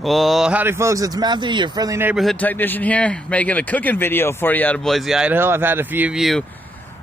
Well, howdy folks, it's Matthew, your friendly neighborhood technician here, making a cooking video for you out of Boise, Idaho. I've had a few of you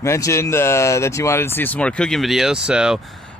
mention that you wanted to see some more cooking videos, so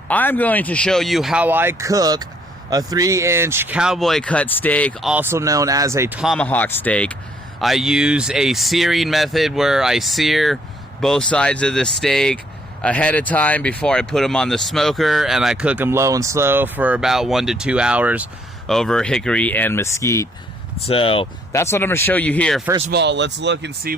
I'm going to show you how I cook a 3-inch cowboy cut steak, also known as a tomahawk steak. I use a searing method where I sear both sides of the steak ahead of time before I put them on the smoker, and I cook them low and slow for about 1 to 2 hours over hickory and mesquite. So that's what I'm going to show you here. First of all, let's look and see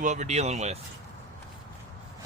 what we're dealing with.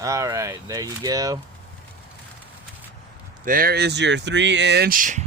All right, there you go. There is your 3-inch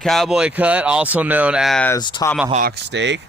cowboy cut, also known as tomahawk steak.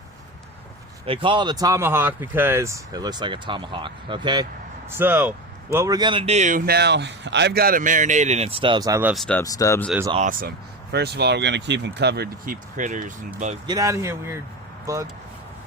They call it a tomahawk because it looks like a tomahawk, okay? So what we're gonna do now, I've got it marinated in Stubbs. I love Stubbs. Stubbs is awesome. First of all, we're gonna keep them covered to keep the critters and bugs. Get out of here, weird bug.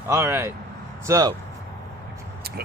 All right, so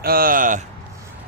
I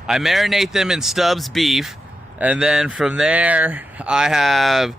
marinate them in Stubbs beef, and then from there I have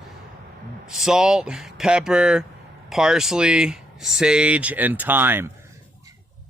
salt, pepper, parsley, sage, and thyme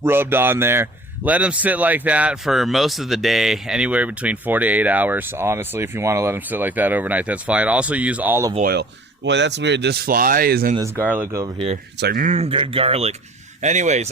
rubbed on there. Let them sit like that for most of the day, anywhere between 4 to 8 hours. Honestly, if you want to let them sit like that overnight, that's fine. Also use olive oil. Boy, that's weird. This fly is in this garlic over here. It's like, good garlic. Anyways,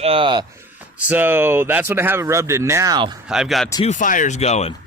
so that's what I have it rubbed in now. I've got 2 fires going.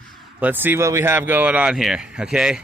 Let's see what we have going on here, okay?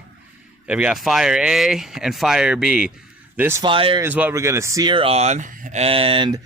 We got fire A and fire B. This fire is what we're going to sear on, and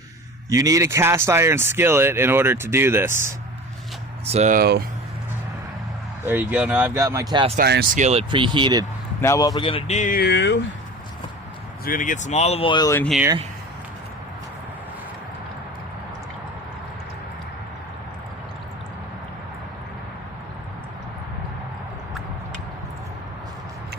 you need a cast iron skillet in order to do this. So there you go. Now I've got my cast iron skillet preheated. Now what we're going to do is we're going to get some olive oil in here.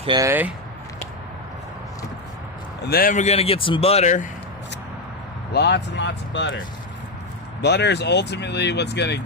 Okay. And then we're going to get some butter. Lots and lots of butter. Butter is ultimately what's going to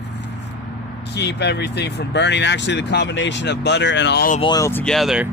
keep everything from burning. Actually, the combination of butter and olive oil together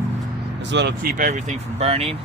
is what will keep everything from burning.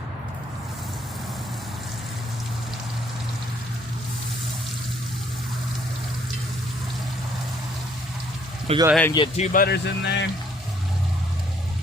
We'll go ahead and get 2 butters in there.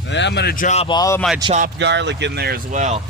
And then I'm going to drop all of my chopped garlic in there as well.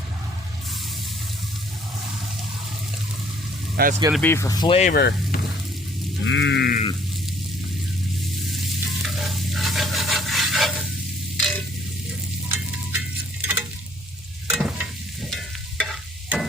That's going to be for flavor.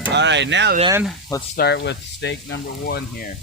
All right, now then, let's start with steak number 1 here.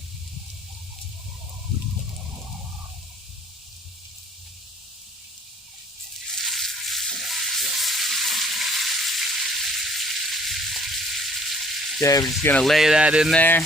Okay, we're just gonna lay that in there.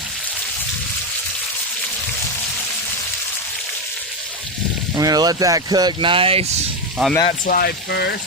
I'm gonna let that cook nice on that side first.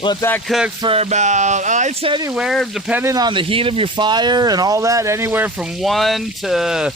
Let that cook for about, I'd say anywhere, depending on the heat of your fire and all that, anywhere from 1 to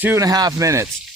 2.5 minutes.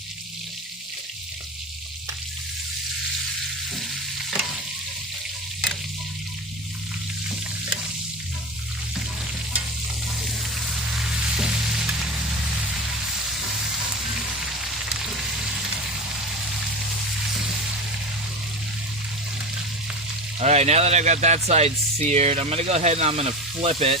All right, now that I've got that side seared, I'm gonna go ahead and I'm gonna flip it.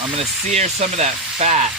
I'm gonna sear some of that fat.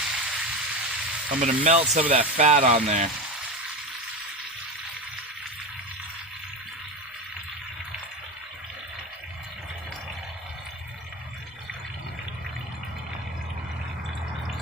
I'm gonna melt some of that fat on there.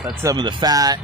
Let some of the fat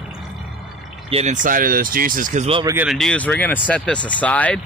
get inside of those juices, because what we're gonna do is we're gonna set this aside.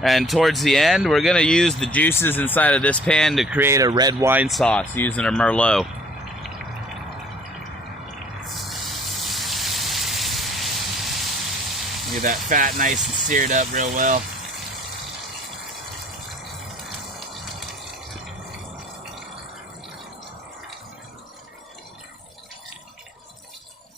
And towards the end, we're going to use the juices inside of this pan to create a red wine sauce using a Merlot. Get that fat nice and seared up real well.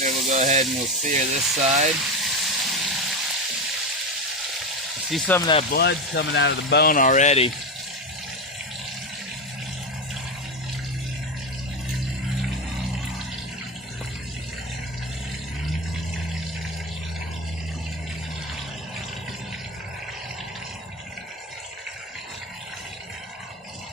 Then we'll go ahead and we'll sear this side. See some of that blood's coming out of the bone already.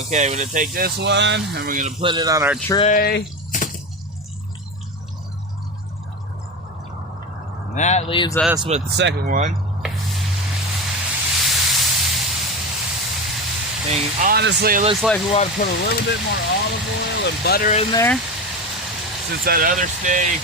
Okay, we're gonna take this one and we're gonna put it on our tray. And that leaves us with the second one. And honestly, it looks like we want to put a little bit more olive oil and butter in there, since that other steak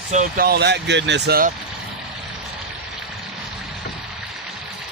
soaked all that goodness up.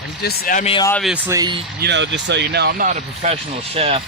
And just, I mean, obviously, you know, just so you know, I'm not a professional chef,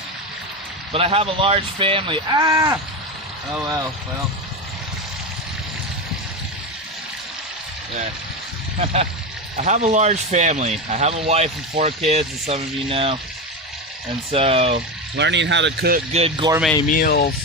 but I have a large family. Ah! Oh, well. Yeah. I have a large family. I have a wife and 4 kids, as some of you know. And so, learning how to cook good gourmet meals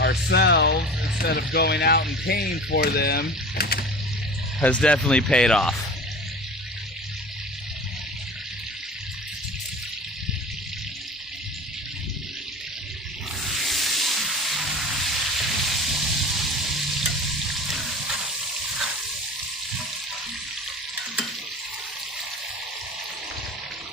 ourselves, instead of going out and paying for them, has definitely paid off.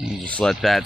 And just let that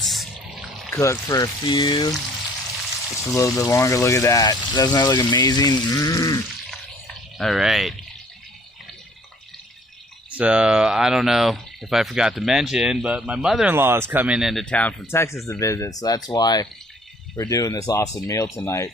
cook for just a little bit longer. Look at that. Doesn't that look amazing? All right. So, I don't know if I forgot to mention, but my mother-in-law is coming into town from Texas to visit, so that's why we're doing this awesome meal tonight.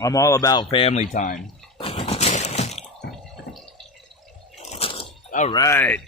I'm all about family time. All right.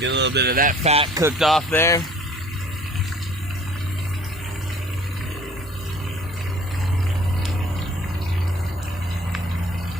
Get a little bit of that fat cooked off there.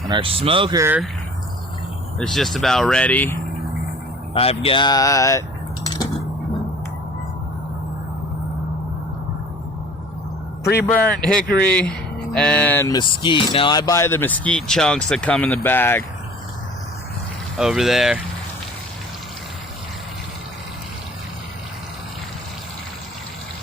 And our smoker is just about ready. I've got pre-burnt hickory and mesquite. Now I buy the mesquite chunks that come in the bag over there.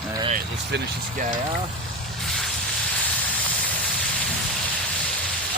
Alright, let's finish this guy off.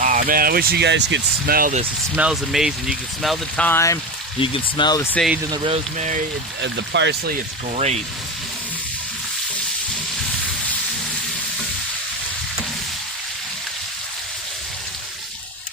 Ah, man, I wish you guys could smell this. It smells amazing. You can smell the thyme. You can smell the sage and the rosemary and the parsley. It's great.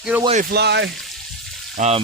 Get away, fly.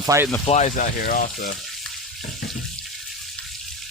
Fighting the flies out here also.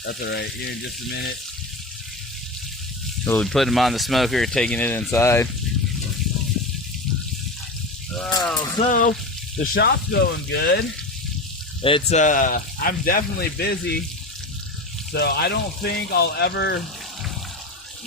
That's alright. Here in just a minute. We'll be putting them on the smoker, taking it inside. Well, so the shop's going good. It's I'm definitely busy, so I don't think I'll ever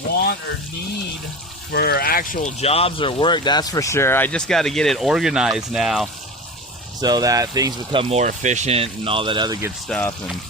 want or need for actual jobs or work, that's for sure. I just got to get it organized now so that things become more efficient and all that other good stuff, and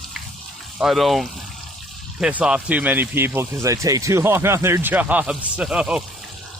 I don't piss off too many people because I take too long on their jobs.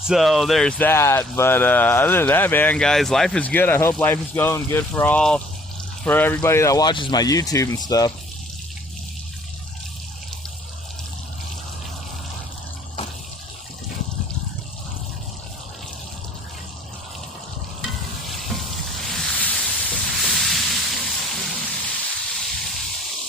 So there's that. But other than that, man, guys, life is good. I hope life is going good for everybody that watches my YouTube and stuff.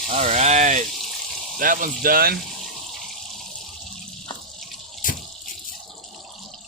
All right, that one's done.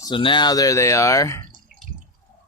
So now there they are.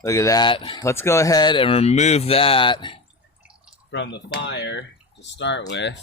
Look at that. Let's go ahead and remove that from the fire to start with.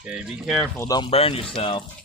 Okay, be careful, don't burn yourself.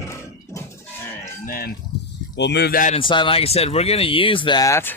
Alright, and then we'll move that inside. Like I said, we're going to use that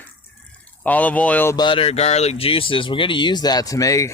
olive oil, butter, garlic, juices. We're going to use that to make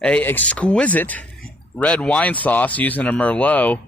a exquisite red wine sauce using a Merlot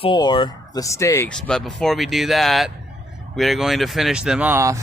for the steaks. But before we do that, we are going to finish them off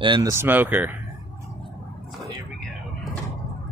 in the smoker. So here we go.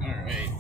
Alright.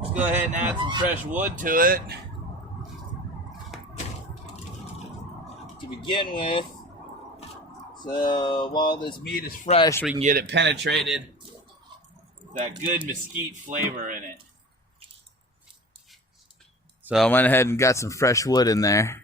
Let's go ahead and add some fresh wood to it to begin with. So while this meat is fresh, we can get it penetrated. That good mesquite flavor in it. So I went ahead and got some fresh wood in there.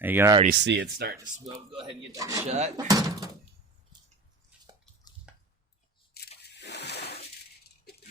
And you can already see it starting to smoke. Go ahead and get that shut.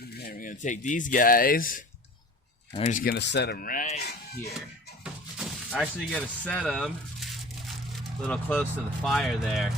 Alright, we're going to take these guys. I'm just going to set them right here. Actually, you got to set them a little close to the fire there.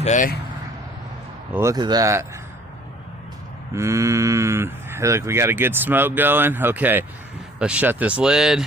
Okay. Well, look at that. Hey, look, we got a good smoke going. Okay, let's shut this lid.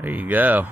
There you go.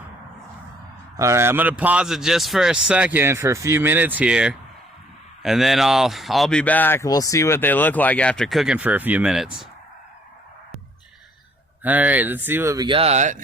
All right, I'm gonna pause it just for a second, for a few minutes here, and then I'll be back. We'll see what they look like after cooking for a few minutes. All right, let's see what we got.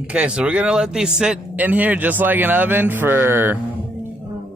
Okay, so we're gonna let these sit in here just like an oven for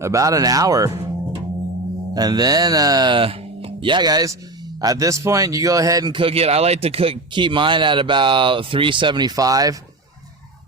about an hour. And then, yeah, guys, at this point, you go ahead and cook it. I like to keep mine at about 375.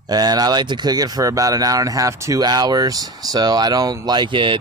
And I like to cook it for about an hour and a half, 2 hours. So I don't like it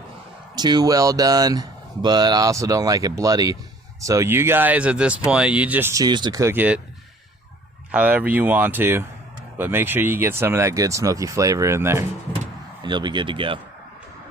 too well done, but I also don't like it bloody. So you guys, at this point, you just choose to cook it however you want to. But make sure you get some of that good smoky flavor in there, and you'll be good to go.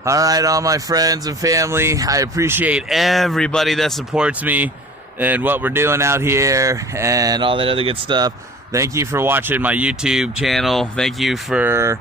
All right, all my friends and family, I appreciate everybody that supports me and what we're doing out here and all that other good stuff. Thank you for watching my YouTube channel. Thank you for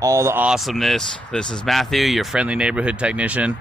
all the awesomeness. This is Matthew, your friendly neighborhood technician,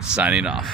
signing off.